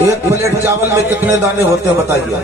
ایک پلیٹ چاول میں کتنے دانے ہوتے ہیں بتائیے؟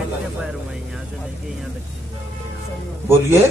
بولیے،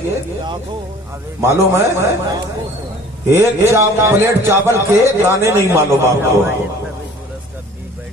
معلوم ہے؟ ایک پلیٹ چاول کے دانے نہیں معلوم آپ کو۔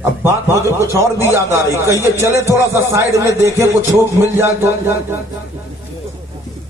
اب بات مجھے کچھ اور بھی یاد آ رہی، کہیے چلے تھوڑا سا سائیڈ میں دیکھیں کچھ مل جائے تو،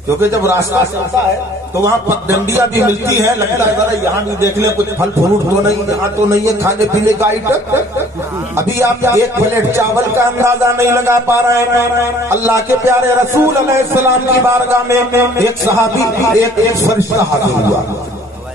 کیونکہ جب راستہ چلتا ہے تو وہاں پگڈنڈیاں بھی ملتی ہیں، لگتا ہے ذرا یہاں بھی دیکھ لیں کچھ پھل فروٹ تو نہیں، یہاں تو نہیں ہے کھانے پینے کا آئٹم۔ ابھی آپ ایک پلیٹ چاول کا اندازہ نہیں لگا پا رہے ہیں۔ اللہ کے پیارے رسول علیہ السلام کی بارگاہ میں ایک صحابی ایک فرشتہ حاضر ہوا،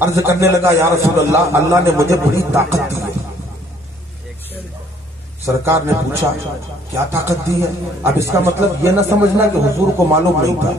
عرض کرنے لگا یا رسول اللہ، اللہ نے مجھے بڑی طاقت دی ہے۔ سرکار نے پوچھا کیا طاقت دی ہے؟ اب اس کا مطلب یہ نہ سمجھنا کہ حضور کو معلوم نہیں تھا۔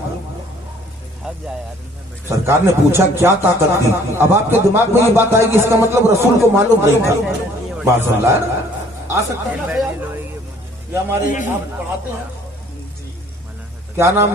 سرکار نے پوچھا کیا طاقت دی، اب آپ کے دماغ میں یہ بات آئے گی اس کا مطلب رسول کو معلوم نہیں تھا۔ معاذ اللہ آ سکتا ہے یہ ہمارے آپ پڑھاتے ہیں کیا نام،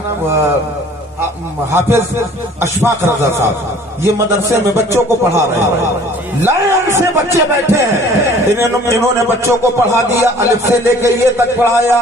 حافظ اشفاق رضا صاحب، یہ مدرسے میں بچوں کو پڑھا رہے ہیں، لائن سے بچے بیٹھے ہیں، انہوں نے بچوں کو پڑھا دیا، الف سے لے کے یہ تک پڑھایا،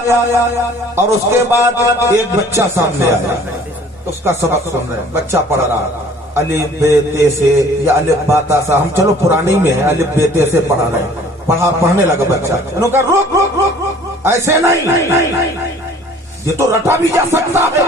اور اس کے بعد ایک بچہ سامنے آیا، اس کا سبق سن رہے ہیں، بچہ پڑھ رہا الف بے تے سے یا الف با تا سا، ہم چلو پرانی میں ہیں، الف بے تے سے پڑھا رہے ہیں، پڑھنے لگا بچہ، انہوں نے کہا روک روک روک، ایسے نہیں، یہ تو رٹا بھی جا سکتا ہے۔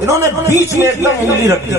انہوں نے بیچ میں ایک دم انگلی رکھ دی،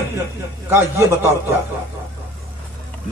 کہا یہ بتاؤ کیا،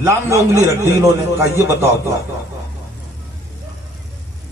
لام میں انگلی رکھ دی انہوں نے، کہا یہ بتاؤ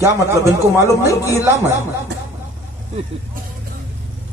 کیا مطلب، ان کو معلوم نہیں کہ یہ لام ہے؟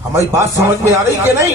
ہماری بات سمجھ میں آ رہی کہ نہیں؟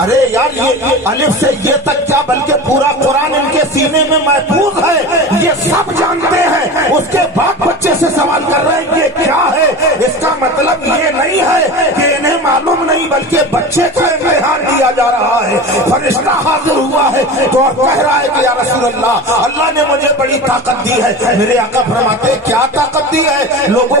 ارے یار یہ الف سے یہ تک کیا بلکہ پورا قرآن ان کے سینے میں محفوظ ہے، یہ سب جانتے ہیں، اس کے بعد بچے سے سوال کر رہے ہیں یہ کیا ہے؟ اس کا مطلب یہ نہیں ہے کہ انہیں معلوم نہیں، بلکہ بچے کا امتحان دیا جا رہا ہے۔ فرشتہ حاضر ہوا ہے تو کہہ رہا ہے کہ یا رسول اللہ، اللہ نے مجھے بڑی طاقت دی ہے۔ میرے آقا فرماتے کیا طاقت دی ہے؟ لوگوں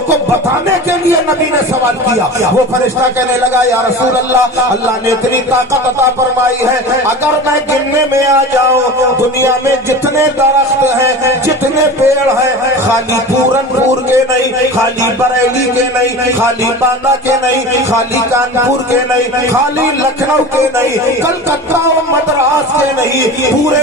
کو بتانے کے لیے نبی نے سوال کیا۔ وہ فرشتہ کہنے لگا یا رسول اللہ، اللہ نے اتنی طاقت عطا فرمائی ہے، اگر میں گننے میں آ جاؤں دنیا میں جتنے درخت ہیں، جتنے پیڑ ہیں، خالی پورن پور کے نہیں، خالی بریلی کے نہیں، خالی باندہ کے نہیں، خالی کانپور کے نہیں، خالی لکھنؤ کے نہیں، کلکتہ و مدراس کے نہیں، پورے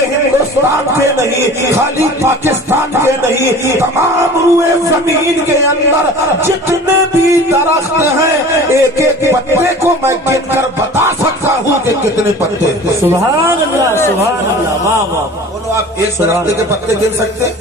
ہندوستان کے نہیں، خالی پاکستان کے نہیں، تمام روئے زمین کے اندر جتنے بھی درخت ہیں، ایک ایک پتے کو میں گن کر بتا سکتا ہوں کہ کتنے پتے۔ سبحان اللہ، سبحان اللہ، واہ واہ۔ بولو آپ ایک درخت کے پتے گن سکتے؟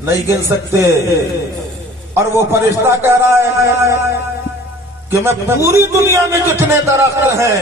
نہیں گن سکتے۔ اور وہ فرشتہ کہہ رہا ہے کہ میں پوری دنیا میں جتنے درخت ہیں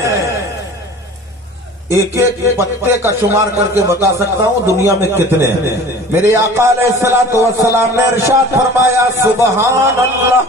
ایک ایک پتے کا شمار کر کے بتا سکتا ہوں دنیا میں کتنے ہیں۔ میرے آقا علیہ الصلوۃ والسلام نے ارشاد فرمایا سبحان اللہ۔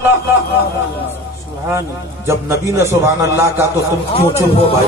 جب نبی نے سبحان اللہ کہا تو تم کیوں چپ ہو بھائی؟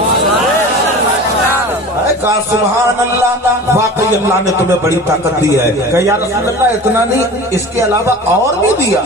کہا سبحان اللہ، واقعی اللہ نے تمہیں بڑی طاقت دی ہے۔ کہ یا رسول اللہ اتنا نہیں، اس کے علاوہ اور بھی دیا۔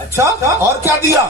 اچھا اور کیا دیا؟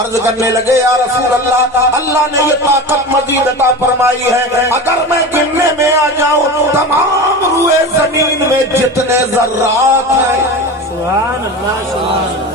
عرض کرنے لگے یا رسول اللہ، اللہ نے یہ طاقت مزید عطا فرمائی ہے، اگر میں گننے میں آ جاؤں تمام روئے زمین میں جتنے ذرات ہیں۔ سبحان اللہ، سبحان اللہ۔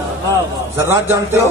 ذرات جانتے ہو؟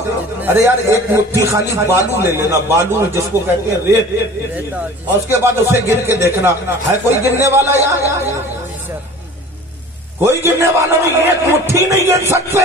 ارے یار ایک مٹھی خالی بالو لے لینا، بالو جس کو کہتے ہیں ریت، اور اس کے بعد اسے گن کے دیکھنا ہے کوئی گننے والا یہاں؟ کوئی گننے والا نہیں، ایک مٹھی نہیں گن سکتے۔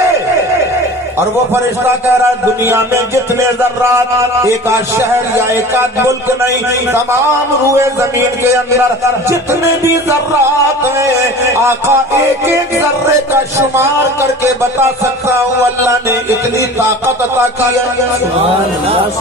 اور وہ فرشتہ کہہ رہا ہے دنیا میں جتنے ذرات، ایک آدھ شہر یا ایک آدھ ملک نہیں، تمام روئے زمین کے اندر جتنے بھی ذرات ہیں، آقا ایک ایک ذرے کا شمار کر کے بتا سکتا ہوں، اللہ نے اتنی طاقت عطا کی ہے۔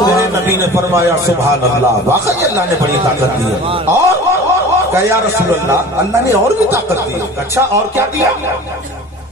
میرے نبی نے فرمایا سبحان اللہ، واقعی اللہ نے بڑی طاقت دی ہے۔ اور کہ یا رسول اللہ، اللہ نے اور بھی طاقت دی ہے۔ اچھا اور کیا دیا؟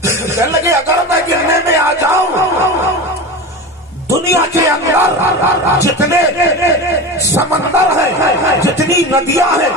کہنے لگے اگر میں گرنے میں آ جاؤں دنیا کے اندر جتنے سمندر ہیں، جتنی ندیاں ہیں،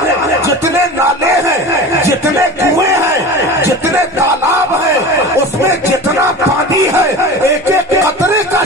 جتنے نالے ہیں، جتنے کنویں ہیں، جتنے تالاب ہیں، اس میں جتنا پانی ہے، ایک ایک قطرے کا